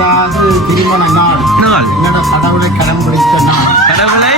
40வது திருமண நாள். என்னோட கடவுளை கடன் பிடித்த நாள். கடவுளை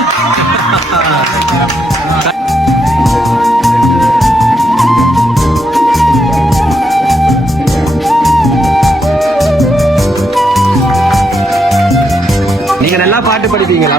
நீங்க நல்லா பாட்டு படிப்பீங்களா?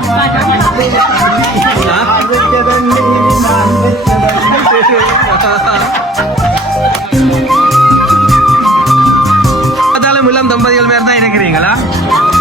இளம் தம்பதிகள் மேல தான் இருக்கிறீங்களா?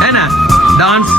என்ன டான்ஸ்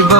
இப்போ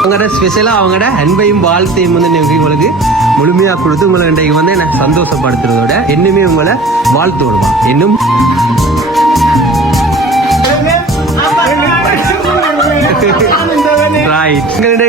அவங்களோட ஸ்பெஷலா அவங்களோட அன்பையும் வாழ்த்தையும் வந்து உங்களுக்கு முழுமையா கொடுத்து உங்களை இன்றைக்கு வந்து என்ன சந்தோஷப்படுத்துறதோட இன்னுமே உங்களை வாழ்த்து விடுவான். இன்னும்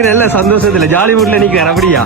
நல்ல சந்தோஷத்துல ஜாலி மூட்ல நிக்கிறார். அப்படியா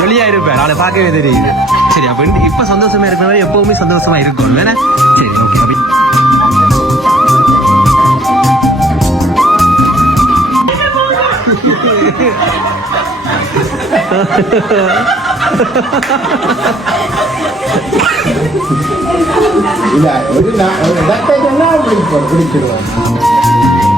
ஜொலியா இருப்பார். அவளை பார்க்கவே தெரியுது. சரி, அப்ப இப்ப சந்தோஷமா இருக்கிற எப்பவுமே சந்தோஷமா இருக்கும் வேணா. சரி, ஓகே. அப்படி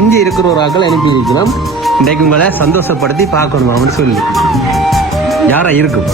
இங்க இருக்கிற ஒரு ஆக்கள் அனுப்பி இருக்கிறோம். இன்றைக்கு உங்களை சந்தோஷப்படுத்தி பார்க்கணும் அப்படின்னு சொல்லி யாரா இருக்கும்?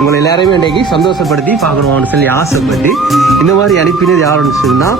உங்களை எல்லாரையுமே இன்றைக்கு சந்தோஷப்படுத்தி பார்க்கணும்னு சொல்லி ஆசைப்பட்டு இந்த மாதிரி அனுப்பினது யாருன்னு சொன்னா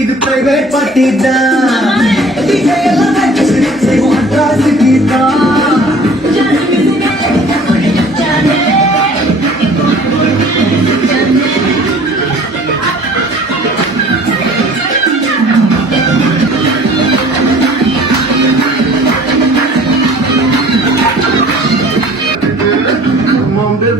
இது பிரைவேட் பார்ட்டி தான்.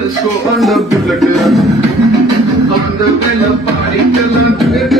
Let's go on the bullet, on the villa party till I'm dead.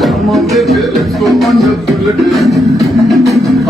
Come on baby, let's go on the bullet,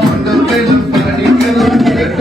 on the villa party till I'm dead.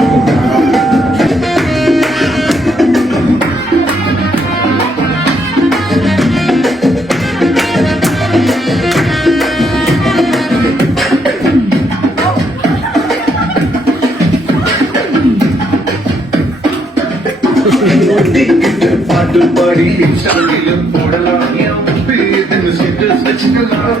பாட்டு பாடி இன்ஸ்டாலையும் போடலாம் என் பேருன்னு ஸ்டேட்டஸ் வச்சுக்கலாம்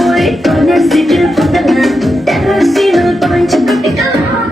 போய் கார்னர் சீட்டில் போடலாம் terror சீனில் பாஞ்சு கட்டிக்கலாம்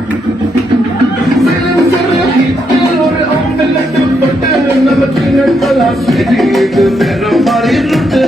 ஒரு ஆம்பலட்டு போட்டு நம்ம தினத்தலாம் சரி இது வேற மாதிரி இருக்கு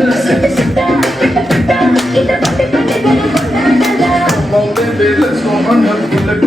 இத பட்டி பட்டி வேலை கொண்டாடலாம் On the way, let's go on a bullet.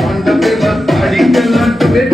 On the way, let's party, let's do it.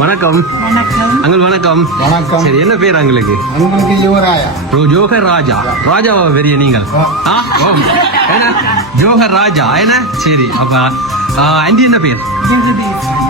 வணக்கம் அங்கள் வணக்கம் வணக்கம். சரி என்ன பேர் அங்களுக்கு உங்களுக்கு யுவராயா ஜோகர் ராஜா ராஜாவா பெரிய நீங்கள் ஆ, ஓ. என்ன ஜோகர் ராஜா என்ன சரி அப்ப ஆண்டி என்ன பேர்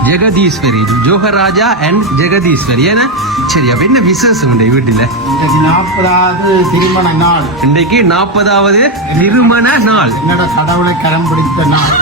ஜெகதீஸ்வரி ஜோகர் ராஜா அண்ட் ஜெகதீஸ்வரி ஏன்னா சரி அப்ப என்ன விசேஷம் உண்டு வீட்டுல இன்றைக்கு 40வது திருமண நாள். இன்றைக்கு 40வது திருமண நாள் என்னோட கடவுளை கரம் பிடித்த நாள்.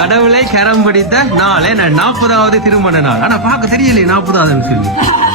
கடவுளை கரம் பிடித்த நாள் என்ன 40வது திருமண நாள் ஆனா பார்க்க தெரியலையே 40வது சொல்லி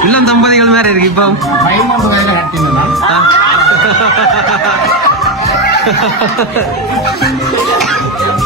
இல்லம் தம்பதிகள் வேற இருக்கு இப்போ 15 வயதுல கட்டின நாள். ஆ.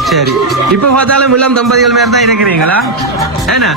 சரி இப்ப பார்த்தாலும் இளம் தம்பதிகள் மாதிரி தான் இருக்கிறீங்களா என்ன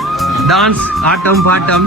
டான்ஸ் ஆட்டம் பாட்டம்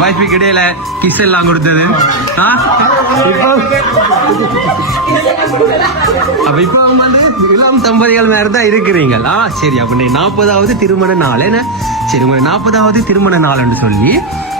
வைஃபுக்கு இடையில கிஸ் எல்லாம் கொடுத்தது ஆ? அப்ப இப்ப வந்து இளம் தம்பதிகள் மாதிரி தான் இருக்கிறீங்களா சரி அப்ப 40வது திருமண நாள் என்ன சரி உங்க 40வது திருமண நாள் என்று சொல்லி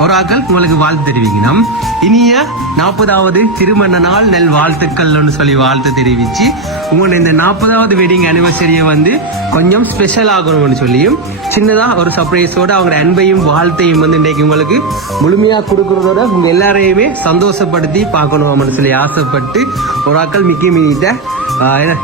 ஒரு ஆக்கள் உங்களுக்கு வாழ்த்து தெரிவிக்கணும் இனிய 40வது திருமண நாள் நெல் வாழ்த்துக்கள் சொல்லி வாழ்த்து தெரிவிச்சு உங்களோட இந்த 40வது வெட்டிங் அனிவர்சரியை வந்து கொஞ்சம் ஸ்பெஷல் ஆகணும்னு சொல்லியும் சின்னதா ஒரு சர்ப்ரைஸோட அவங்க அன்பையும் வாழ்த்தையும் வந்து இன்றைக்கு உங்களுக்கு முழுமையா கொடுக்கறதோட உங்க எல்லாரையுமே சந்தோஷப்படுத்தி பார்க்கணும்னு சொல்லி ஆசைப்பட்டு ஒரு ஆக்கள் மிக்கி மீத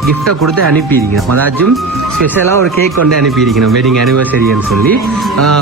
கிஃப்டை கொடுத்து அனுப்பியிருக்கணும் அதாச்சும் ஸ்பெஷலா ஒரு கேக் கொண்டு அனுப்பியிருக்கணும் வெட்டிங் அனிவர்சரின்னு சொல்லி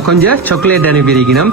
கொஞ்சம் சாக்லேட் அனுப்பியிருக்கணும்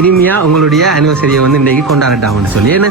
இனிமையா உங்களுடைய அனிவர்சரியை வந்து இன்றைக்கு கொண்டாடட்டாங்கன்னு சொல்லி என்ன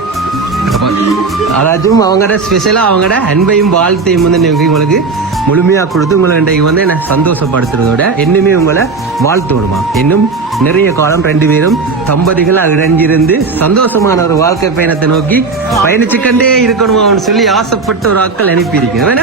அதாச்சும் அவங்களோட ஸ்பெஷலா அவங்களோட அன்பையும் வாழ்த்தையும் வந்து உங்களுக்கு முழுமையா கொடுத்து உங்களை இன்றைக்கு வந்து என்ன சந்தோஷப்படுத்துறதோட இன்னுமே உங்களை வாழ்த்தோடுமா இன்னும் நிறைய காலம் 2 பேரும் தம்பதிகள் இணைஞ்சிருந்து சந்தோஷமான ஒரு வாழ்க்கை பயணத்தை நோக்கி பயணிச்சுக்கண்டே இருக்கணுமான்னு சொல்லி ஆசைப்பட்டு ஒரு ஆட்கள் அனுப்பி இருக்கிறேன்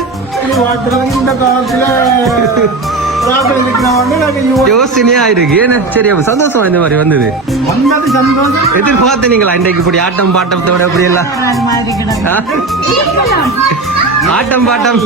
இந்த காலத்துல யோசனையா இருக்கு ஏன்னா சரி அப்ப சந்தோஷமா இந்த மாதிரி வந்தது வந்தது சந்தோஷம். எதிர்பார்த்தீங்களா இன்றைக்கு இப்படி ஆட்டம் பாட்டத்தோட அப்படி எல்லாம் ஆ? ஆட்டம் பாட்டம்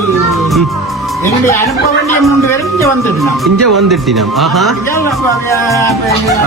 என்னுடைய அனுப்ப வேண்டிய 3 பேரும் இங்க வந்துட்டான். இங்க வந்துட்டினம் ஆஹா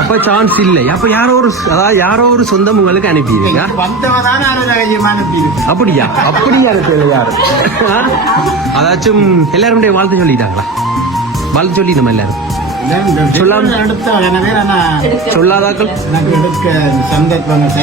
அப்ப சான்ஸ் இல்லை அப்ப யாரோ ஒரு சொந்தம் உங்களுக்கு அனுப்பிடுங்க வந்தவதான அனுபவம் அனுப்பியிருக்கு. அப்படியா அனுப்பல யாரு அதாச்சும் எல்லாருடைய வாழ்த்து சொல்லிட்டாங்களா வாழ்த்து சொல்லி நம்ம எல்லாரும் சொல்லாம சொல்லாதாக்கள்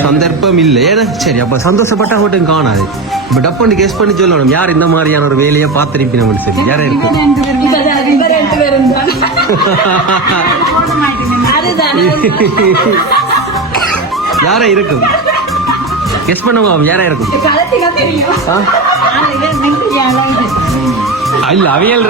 சந்தர்ப்பம் இல்லை ஏன்னா சரி அப்ப சந்தோஷப்பட்டா மட்டும் காணாது இப்ப டப்பன்னு கெஸ் பண்ணி சொல்லணும் யார் இந்த மாதிரியான ஒரு வேலையை பார்த்திருப்பீங்க சொல்லி யாரா இருக்கு யாரா இருக்கும் கெஸ் பண்ணுவோம் யாரா இருக்கும் இல்ல அவியல்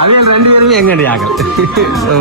2 பேருமே எங்கடியாக ஓ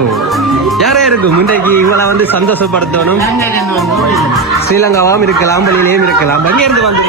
யாரா இருக்கும் இன்றைக்கு இவளை வந்து சந்தோஷப்படுத்தணும் ஸ்ரீலங்காவாம் இருக்கலாம் பள்ளியிலேயும் இருக்கலாம் அங்கே இருந்து வந்து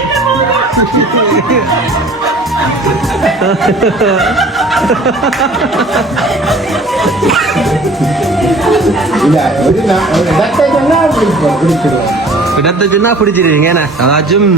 இடத்தை சொன்னா பிடிச்சிருவீங்க அதாச்சும்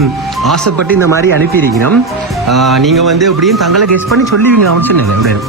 ஆசைப்பட்டு இந்த மாதிரி அனுப்பியிருக்கணும் நீங்க வந்து எப்படியும் தங்களை கெஸ் பண்ணி சொல்லுவீங்க அவன் சொன்னேன்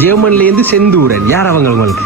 ஜெர்மன்ல இருந்து செந்தூரன் யார் அவங்க உங்களுக்கு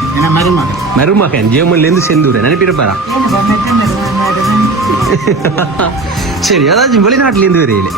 மருமகன் ஜெர்மன்ல இருந்து செந்தூரன் அனுப்பியிருப்பாரா சரி அதாச்சும் வெளிநாட்டுல இருந்து வரையில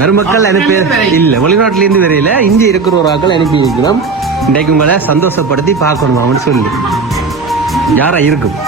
மருமக்கள் அனுப்பி இல்ல வெளிநாட்டுல இருந்து வரையில இங்க இருக்கிற ஒரு ஆக்கள் அனுப்பி இருக்கிறோம் இன்றைக்கு உங்களை சந்தோஷப்படுத்தி பார்க்கணும் அவனு சொல்லு யாரா இருக்கும்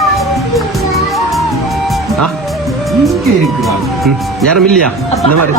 யாரும் இல்லையா இந்த மாதிரி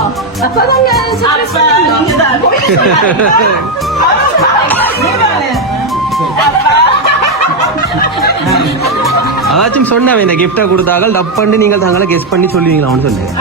அதாச்சும் யாராச்சும் சொன்னவன் இந்த கிஃப்டை கொடுத்தார்கள் டப்பண்டு நீங்கள் தாங்களே கெஸ் பண்ணி சொல்லுவீங்களான்னு சொன்னேன்.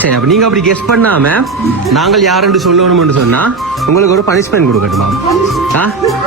சரி, அப்ப நீங்க அப்படி கெஸ் பண்ணாம நாங்கள் யாருன்னு சொல்லணும்னு சொன்னா உங்களுக்கு ஒரு பனிஷ்மெண்ட் கொடுக்கட்டுமா?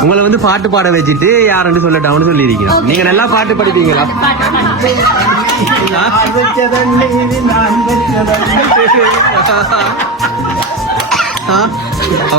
உங்களை வந்து பாட்டு பாட வச்சுட்டு யாருன்னு சொல்லட்டாம்னு சொல்லி இருக்கீங்க. நீங்க நல்லா பாட்டு படிப்பீங்களா?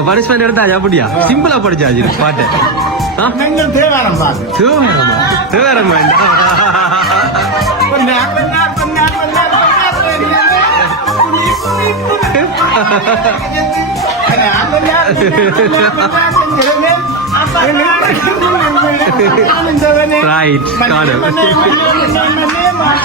பனிஷ்மெண்ட் எடுத்தா அப்படியா? சிம்பிளா படிச்சாச்சு பாட்டு. நீங்கள் தேவாரம் பாருங்க. தேவாரம் வேண்டாம்.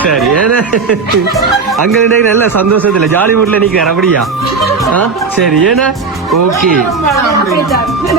சரி, அங்க நல்ல சந்தோஷத்துல ஜாலி மூட்ல நிக்கிறார் அப்படியா? சரி, ஏன்னா ஓகே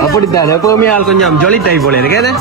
அப்படித்தான். எப்பவுமே ஆள் கொஞ்சம் ஜொலி டைப் போல இருக்கு.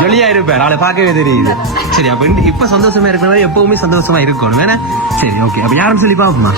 ஜொலியா இருப்பார், ஆளை பார்க்கவே தெரியுது. சரி, அப்ப இப்ப சந்தோஷமா இருக்கிறவங்க எப்பவுமே சந்தோஷமா இருக்கணும் வேணா. சரி, ஓகே. அப்ப யாரும் சொல்லி பாப்போமா?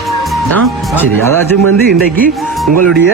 சரி, அதாச்சும் வந்து இன்றைக்கு உங்களுடைய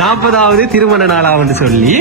40வது திருமண நாளான்னு சொல்லி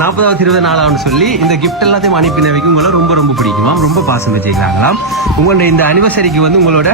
40வது திருமண நாளான்னு சொல்லி இந்த கிஃப்ட் எல்லாத்தையும் அனுப்பினவைக்கு உங்களை ரொம்ப ரொம்ப பிடிக்குமா, ரொம்ப பாசம் வச்சுக்கிறாங்களாம். உங்களுடைய இந்த அனிவர்சரிக்கு வந்து உங்களோட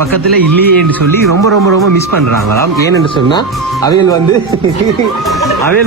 பக்கத்துல இல்லையேன்னு சொல்லி ரொம்ப ரொம்ப ரொம்ப மிஸ் பண்றாங்களாம். ஏன்னு சொன்னா அவையல்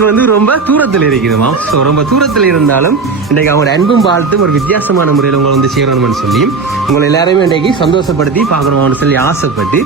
வந்து ரொம்ப தூரத்தில் இருக்குதுமா. ஸோ ரொம்ப தூரத்தில் இருந்தாலும் இன்றைக்கு அவங்க அன்பும் பார்த்து ஒரு வித்தியாசமான முறையில் உங்களை வந்து சேரணும்னு சொல்லி உங்களை எல்லாரையுமே இன்றைக்கு சந்தோஷப்படுத்தி பார்க்கணும்னு சொல்லி ஆசைப்பட்டு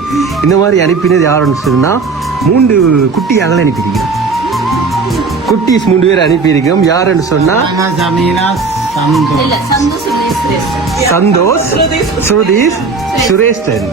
இந்த மாதிரி அனுப்பினது யாருன்னு சொன்னா 3 குட்டியாக அனுப்பியிருக்கிறோம். குட்டீஸ் 3 பேர் அனுப்பியிருக்கோம். யாருன்னு சொன்னா சந்தோஷ், சுருதீஷ், சுரேஷ்டன்.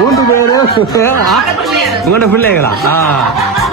3 பேரும் உங்களோட பிள்ளைகளா?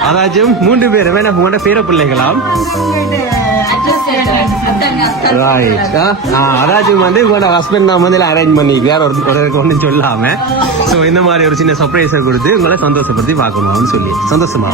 அதாச்சும் 3 பேர் வேணா உங்களோட பேர பிள்ளைகளாம். அதாச்சும் வந்து உங்களோட ஹஸ்பண்ட் நான் வந்து அரேஞ்ச் பண்ணிக்கிறார் ஒருத்தருக்கு ஒன்றும் சொல்லாம. ஸோ இந்த மாதிரி ஒரு சின்ன சர்ப்ரைஸை கொடுத்து உங்களை சந்தோஷப்படுத்தி பார்க்கணும்னு சொல்லி சந்தோஷமா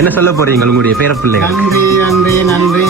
என்ன சொல்ல போறீங்க உங்களுடைய பேர பிள்ளைகள்? நன்றி நன்றி நன்றி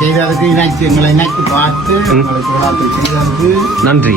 செய்ததுக்கு எங்களை இணைத்து பார்த்து செய்ததுக்கு நன்றி.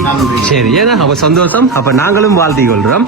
சரி, ஏன்னா அவ சந்தோஷம். அப்ப நாங்களும் வாழ்த்தி கொள்றோம்.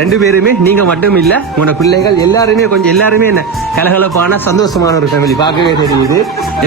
2 பேருமே நீங்க மட்டும் இல்ல, உங்களோட பிள்ளைகள் எல்லாருமே கொஞ்சம் எல்லாருமே என்ன கலகலப்பான சந்தோஷமான ஒரு ஃபேமிலி பார்க்கவே தெரியுது.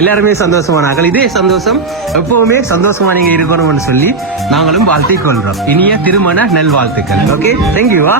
எல்லாருமே சந்தோஷமான ஆகல். இதே சந்தோஷம் எப்பவுமே சந்தோஷமா நீங்க இருக்கணும்னு சொல்லி நாங்களும் வாழ்த்தி கொள்றோம். இனிய திருமண நல்வாழ்த்துக்கள். ஓகே, தேங்க்யூவா.